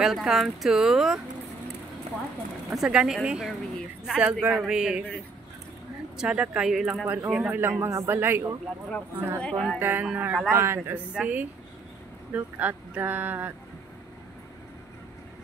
Welcome to sa gani ni Silver Reef. Tsada kayo ilang ilang mga balay container pond. See, look at that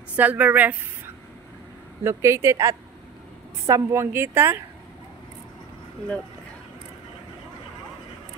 Silver Reef, located at Zamboanguita. Look,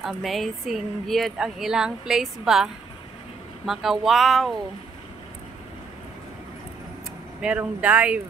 amazing yun ang ilang place ba, maka wow. Merong dive.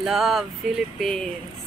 Love Philippines.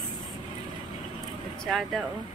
Tsada oh.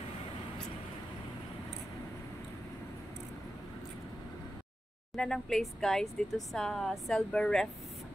Ganda ng place guys dito sa Silver Reef.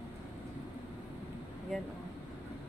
Yan oh.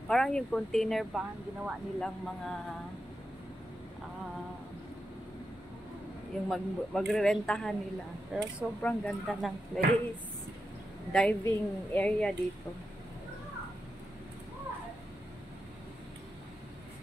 Parang yung container ba ginawa nilang mga yung magrerentahan nila. Pero sobrang ganda ng place. Diving area dito.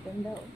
Ganda oh.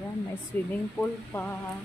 Yan, may swimming pool pa.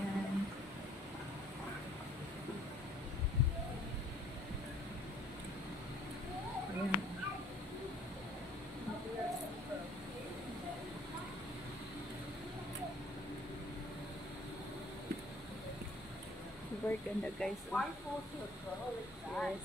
Yan. Yan. Super ganda guys. Yes.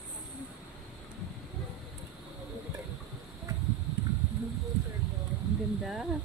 Ang ganda.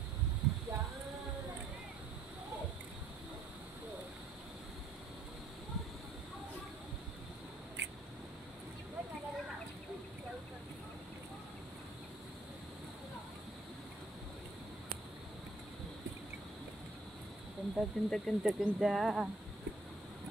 Ganda.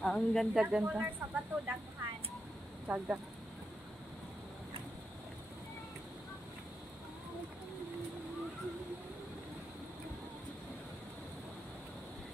Ang ganda. Sa bato, daghan. Saga.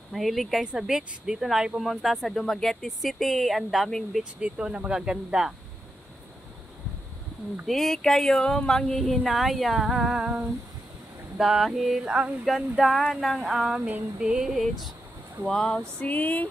Mahilig kayo sa beach. Dito na kayo pumunta sa Dumaguete City. Ang daming beach dito na magaganda. Hindi kayo manghihinayang dahil ang ganda ng aming beach. Wow, see?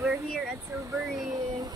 We're here at Silver Reef.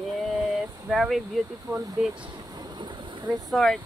Yes, very beautiful beach resort.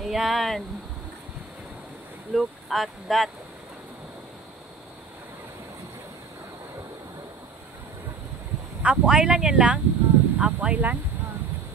Ayan. Look at that. Apo Island yan lang? Apo Island?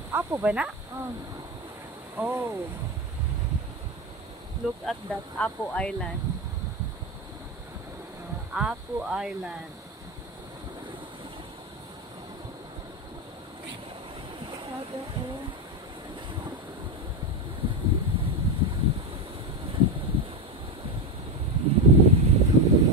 Apo ba na? Oh. Look at that, Apo Island. Apo Island.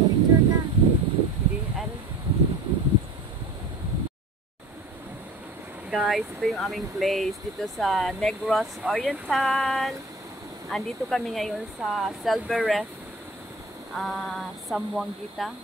Picture na. Guys, ito yung aming place dito sa Negros Oriental. Andito kami ngayon sa Silver Reef, Zamboanguita.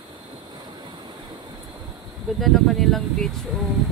Ganda ng kanilang beach oh.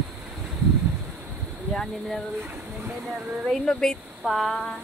Yan, nire-renovate pa.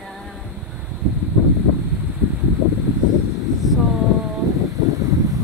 Yan. So,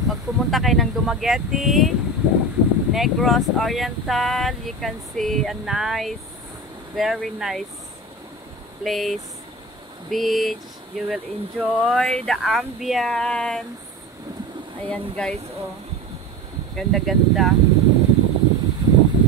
pag pumunta kayo ng Dumaguete, Negros Oriental, you can see a nice, very nice place, beach. You will enjoy the ambience. Ayan guys, oh. Ganda-ganda.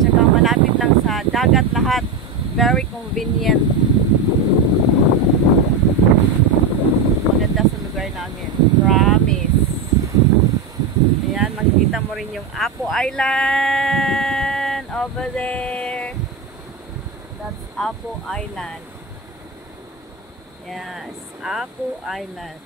Tsaka malapit lang sa dagat lahat. Very convenient. Maganda sa lugar namin. Promise. Ayan, makikita mo rin yung Apo Island over there. That's Apo Island. Yes, Apo Island.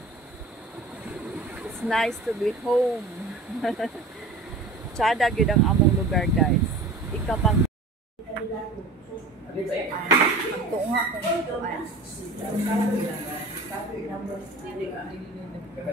It's nice to be home. Tsada gyud ang among lugar guys. Ika pang Pagtunga ko dito ay.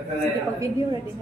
Sige, pag-video ready.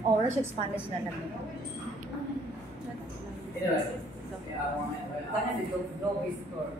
Oh, Russian Spanish na lang. Anyway, no visitor.